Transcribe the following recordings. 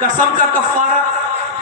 قسم کا کفارہ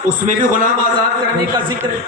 اس میں بھی غلام آزاد کرنے کا ذکر ہے،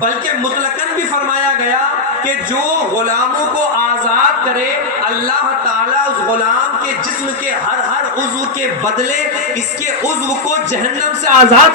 بلکہ مطلقاً بھی فرمایا گیا کہ جو غلاموں کو آزاد کرے اللہ تعالیٰ اس غلام کے جسم کے ہر عضو کے بدلے اس کے عضو کو جہنم سے آزاد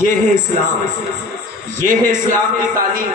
یہ ہے اسلام، یہ ہے اسلام کی تعلیم،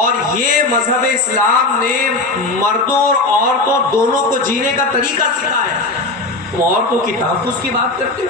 اور یہ مذہب اسلام نے مردوں اور عورتوں دونوں کو جینے کا طریقہ سکھایا ہے۔ تم عورتوں کی تحفظ کی بات کرتے ہو،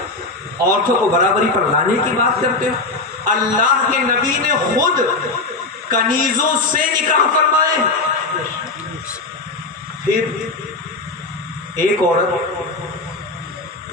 عورتوں کو برابری پر لانے کی بات کرتے ہو۔ اللہ کے نبی نے خود کنیزوں سے نکاح فرمائے ہیں۔ پھر ایک عورت،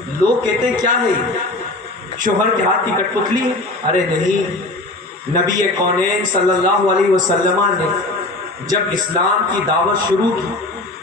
لوگ کہتے ہیں کیا ہے شوہر کے ہاتھ کی کٹ پتلی ہے؟ ارے نہیں، نبی کونین صلی اللہ علیہ وسلم نے جب اسلام کی دعوت شروع کی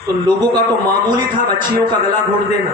تو لوگوں کا تو معمولی تھا بچیوں کا گلا گھونٹ دینا،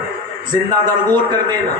زندہ درگور کر دینا۔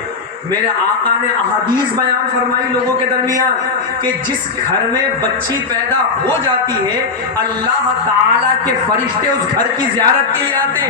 میرے آقا نے احادیث بیان فرمائی لوگوں کے درمیان کہ جس گھر میں بچی پیدا ہو جاتی ہے اللہ تعالیٰ کے فرشتے اس گھر کی زیارت کے لیے آتے ہیں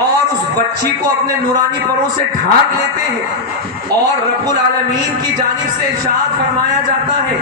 اور اس بچی کو اپنے نورانی پروں سے ڈھانپ لیتے ہیں، اور رب العالمین کی جانب سے ارشاد فرمایا جاتا ہے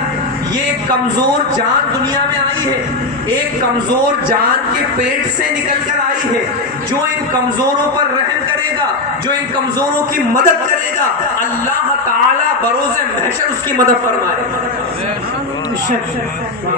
یہ کمزور جان دنیا میں آئی ہے، ایک کمزور جان کے پیٹ سے نکل کر آئی ہے، جو ان کمزوروں پر رحم کرے گا، جو ان کمزوروں کی مدد کرے گا، اللہ تعالیٰ بروز محشر اس کی مدد فرمائے گا۔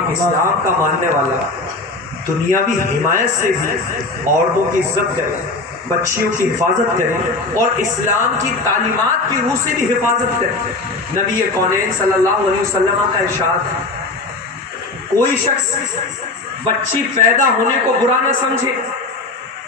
اسلام کا ماننے والا دنیاوی حمایت سے بھی عورتوں کی عزت کرے، بچیوں کی حفاظت کرے، اور اسلام کی تعلیمات کی روح سے بھی حفاظت کرے۔ نبی کونین صلی اللہ علیہ وسلم کا ارشاد ہے کوئی شخص بچی پیدا ہونے کو برا نہ سمجھے،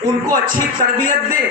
ان کو اچھی تربیت دے،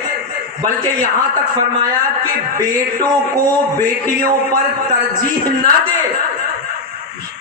بلکہ یہاں تک فرمایا کہ بیٹوں کو بیٹیوں پر ترجیح نہ دے۔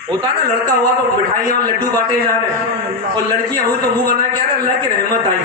ہوتا نا لڑکا ہوا تو مٹھائیاں اور لڈو بانٹے جا رہے ہیں، اور لڑکیاں ہوئی تو منہ بنا کے اللہ کی رحمت آئی۔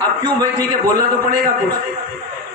اب کیوں بھائی، ٹھیک ہے بولنا تو پڑے گا کچھ،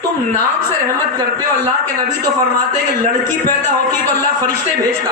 تم نام سے رحمت کرتے ہو، اللہ کے نبی تو فرماتے ہیں کہ لڑکی پیدا ہوتی تو اللہ فرشتے بھیجتا۔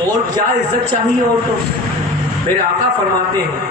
اور کیا عزت چاہیے عورتوں؟ میرے آقا فرماتے ہیں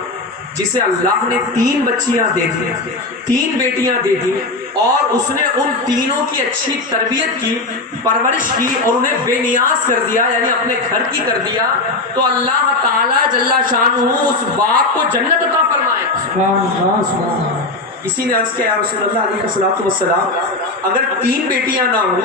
جسے اللہ نے 3 بچیاں دے دی، 3 بیٹیاں دے دی، اور اس نے ان تینوں کی اچھی تربیت کی، پرورش کی، اور انہیں بے نیاز کر دیا، یعنی اپنے گھر کی کر دیا، تو اللہ تعالیٰ جل شانہ اس باپ کو جنت عطا فرمائے۔ کسی نے عرض کیا یا رسول اللہ علیہ الصلوۃ والسلام اگر 3 بیٹیاں نہ ہوں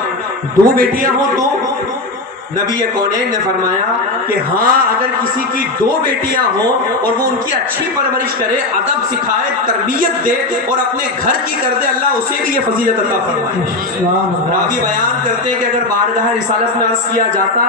2 بیٹیاں ہوں تو؟ نبی کونین نے فرمایا کہ ہاں، اگر کسی کی 2 بیٹیاں ہوں اور وہ ان کی اچھی پرورش کرے، ادب سکھائے، تربیت دے اور اپنے گھر کی کر دے، اللہ اسے بھی یہ فضیلت عطا فرمائے۔ راوی بیان کرتے ہیں کہ اگر بارگاہ رسالت میں عرض کیا جاتا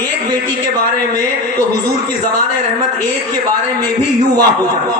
ایک بیٹی کے بارے میں تو حضور کی زبان رحمت ایک کے بارے میں بھی یوں واہ ہو جاتا۔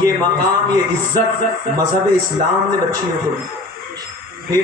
یہ مقام، یہ عزت مذہب اسلام نے بچیوں کو دی۔ پھر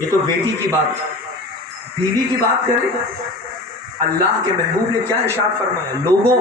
یہ تو بیٹی کی بات، بیوی کی بات کریں، اللہ کے محبوب نے کیا ارشاد فرمایا؟ لوگوں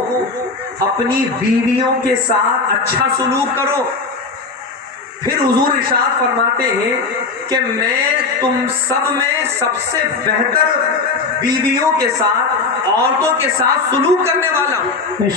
اپنی بیویوں کے ساتھ اچھا سلوک کرو۔ پھر حضور ارشاد فرماتے ہیں کہ میں تم سب میں سب سے بہتر بیویوں کے ساتھ، عورتوں کے ساتھ سلوک کرنے والا ہوں۔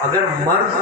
اگر مرد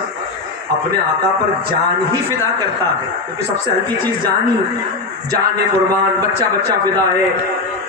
اپنے آقا پر جان ہی فدا کرتا ہے، کیونکہ سب سے ہلکی چیز جان ہی ہے، جان قربان، بچہ فدا ہے،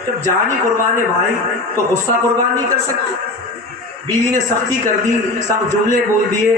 جب جان ہی قربان ہے بھائی تو غصہ قربان نہیں کر سکتے۔ بیوی نے سختی کر دی، سب جملے بول دیے،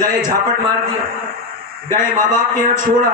گئے جھاپٹ مار دیا، گئے ماں باپ کے یہاں چھوڑا،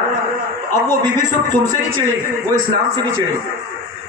اب وہ بیوی صرف تم سے نہیں چڑھے، وہ اسلام سے بھی چڑھے۔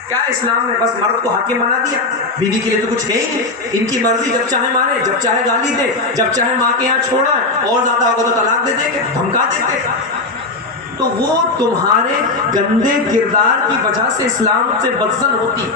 کیا اسلام نے بس مرد کو حاکم بنا دیا؟ بیوی کے لیے تو کچھ ہے ہی نہیں، ان کی مرضی، جب چاہے مارے، جب چاہے گالی دے، جب چاہے ماں کے یہاں چھوڑا، اور زیادہ ہوگا تو طلاق دے دیں گے، دھمکا دیتے۔ تو وہ تمہارے گندے کردار کی وجہ سے اسلام سے بدزن ہوتی،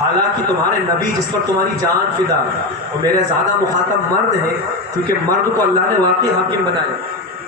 حالانکہ تمہارے نبی جس پر تمہاری جان فدا، اور میرے زیادہ مخاطب مرد ہیں کیونکہ مرد کو اللہ نے واقعی حاکم بنایا،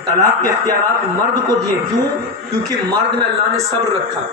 طلاق کے اختیارات مرد کو دیے۔ کیوں؟ کیونکہ مرد میں اللہ نے صبر رکھا،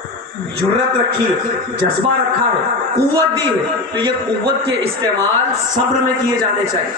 جرت رکھی ہے، جذبہ رکھا ہے، قوت دی ہے، تو یہ قوت کے استعمال صبر میں کیے جانے چاہیے،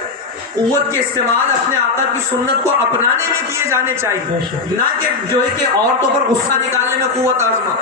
قوت کے استعمال اپنے آقا کی سنت کو اپنانے میں کیے جانے چاہیے، نہ کہ جو ہے کہ عورتوں پر غصہ نکالنے میں قوت آزما،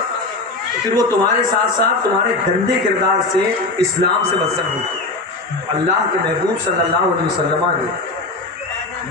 پھر وہ تمہارے ساتھ ساتھ تمہارے گندے کردار سے اسلام سے بدزن ہوتی۔ اللہ کے محبوب صلی اللہ علیہ وسلم نے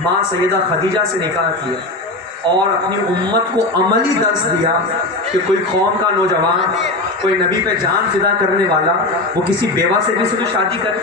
ماں سیدہ خدیجہ سے نکاح کیا اور اپنی امت کو عملی درس دیا کہ کوئی قوم کا نوجوان، کوئی نبی پہ جان فدا کرنے والا، وہ کسی بیوہ سے بھی تو شادی کرے،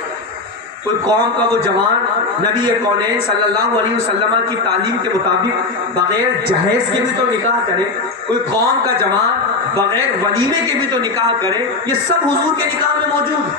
کوئی قوم کا وہ جوان نبی کونین صلی اللہ علیہ وسلم کی تعلیم کے مطابق بغیر جہیز کے بھی تو نکاح کرے، کوئی قوم کا جوان بغیر ولیمے کے بھی تو نکاح کرے۔ یہ سب حضور کے نکاح میں موجود ہے۔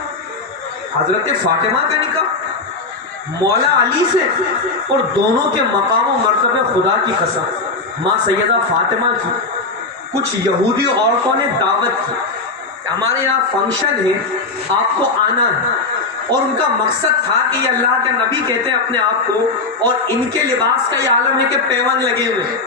حضرت فاطمہ کا نکاح مولا علی سے، اور دونوں کے مقام و مرتبے خدا کی قسم ماں سیدہ فاطمہ کی کچھ یہودی عورتوں نے دعوت کی کہ ہمارے یہاں فنکشن ہے، آپ کو آنا ہے، اور ان کا مقصد تھا کہ یہ اللہ کے نبی کہتے ہیں اپنے آپ کو، اور ان کے لباس کا یہ عالم ہے کہ پیون لگے ہوئے ہیں،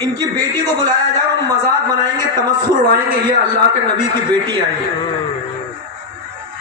ان کی بیٹی کو بلایا جائے اور ہم مذاق بنائیں گے، تمسخر اڑائیں گے، یہ اللہ کے نبی کی بیٹی آئی ہے۔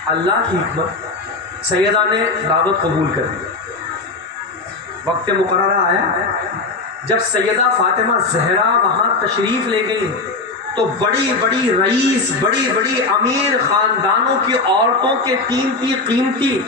اللہ کی حکمت، سیدہ نے دعوت قبول کر دی۔ وقت مقررہ آیا، جب سیدہ فاطمہ زہرا وہاں تشریف لے گئی تو بڑی بڑی رئیس، بڑی بڑی امیر خاندانوں کی عورتوں کے قیمتی قیمتی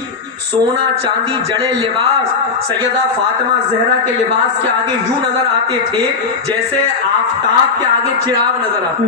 سونا چاندی جڑے لباس سیدہ فاطمہ زہرا کے لباس کے آگے یوں نظر آتے تھے جیسے آفتاب کے آگے چراغ نظر آتے۔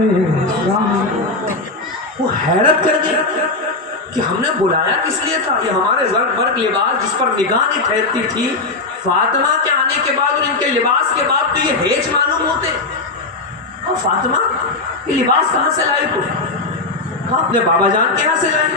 وہ حیرت کر گئی کہ ہم نے بلایا کس لیے تھا؟ یہ ہمارے زرق برق لباس جس پر نگاہ نہیں ٹھہرتی تھی، فاطمہ کے آنے کے بعد اور ان کے لباس کے بعد تو یہ ہیج معلوم ہوتے۔ اور فاطمہ یہ لباس کہاں سے لائی تم؟ اپنے بابا جان کے یہاں سے لائی؟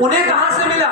انہیں کہاں سے ملا؟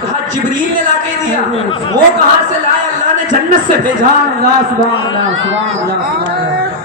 کہا جبریل نے لا کے دیا۔ وہ کہاں سے لائے؟ اللہ نے جنت سے بھیجا۔ اللہ سبحان اللہ سبحان اللہ سبحان اللہ۔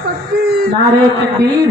نعرہ تکبیر،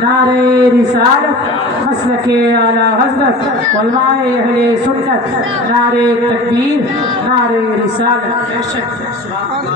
نعرہ رسالت، مسلک اعلی حضرت علماء اہل سنت، نعرہ تکبیر، نعرہ رسالت۔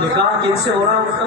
نکاح کن سے ہو رہا ان کا؟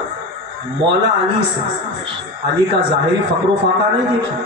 مولا علی سے۔ علی کا ظاہری فقر و فاقہ نہیں دیکھی،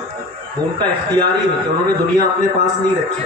وہ ان کا اختیاری ہے کہ انہوں نے دنیا اپنے پاس نہیں رکھی۔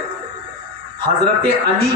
حضرت علی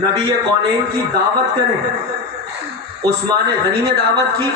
نبی کونین کی دعوت کریں، عثمان غنی نے دعوت کی،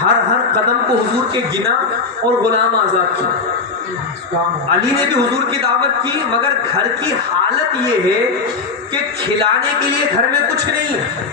ہر قدم کو حضور کے گنا اور غلام آزاد کیا۔ علی نے بھی حضور کی دعوت کی، مگر گھر کی حالت یہ ہے کہ کھلانے کے لیے گھر میں کچھ نہیں ہے،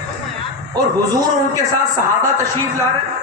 اور حضور ان کے ساتھ صحابہ تشریف لا رہے۔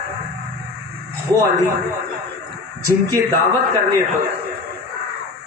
وہ علی جن کی دعوت کرنے پر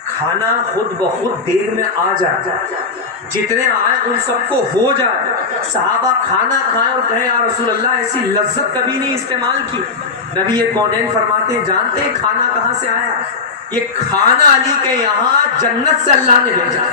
کھانا خود بخود دیر میں آ جائے، جتنے آئے ان سب کو ہو جائے، صحابہ کھانا کھائیں اور کہیں یا رسول اللہ ایسی لذت کبھی نہیں استعمال کی۔ نبی کونین فرماتے ہیں جانتے ہیں کھانا کہاں سے آیا؟ یہ کھانا علی کے یہاں جنت سے اللہ نے بھیجا۔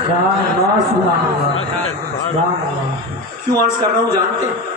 کیوں عرض کر رہا ہوں؟ جانتے ہیں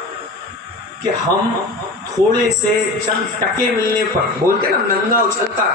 کہ ہم تھوڑے سے چند ٹکے ملنے پر بولتے نا ننگا اچھلتا،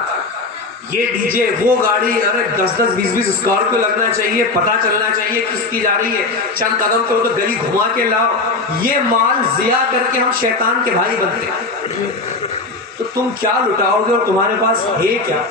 یہ ڈی جے وہ گاڑی، ارے 10-20 اسکارپیو لگنا چاہیے، پتہ چلنا چاہیے کس کی جا رہی ہے، چند قدم کرو تو گلی گھما کے لاؤ، یہ مال ضیاع کر کے ہم شیطان کے بھائی بنتے ہیں۔ تو تم کیا لٹاؤ گے اور تمہارے پاس ہے کیا؟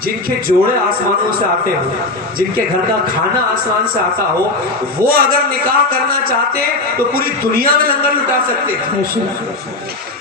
جن کے جوڑے آسمانوں سے آتے ہو، جن کے گھر کا کھانا آسمان سے آتا ہو، وہ اگر نکاح کرنا چاہتے تو پوری دنیا میں لنگر لٹا سکتے تھے،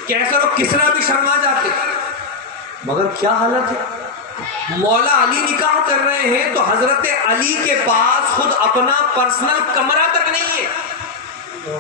کیسر و کسرا بھی شرما جاتے، مگر کیا حالت ہے؟ مولا علی نکاح کر رہے ہیں تو حضرت علی کے پاس خود اپنا پرسنل کمرہ تک نہیں ہے۔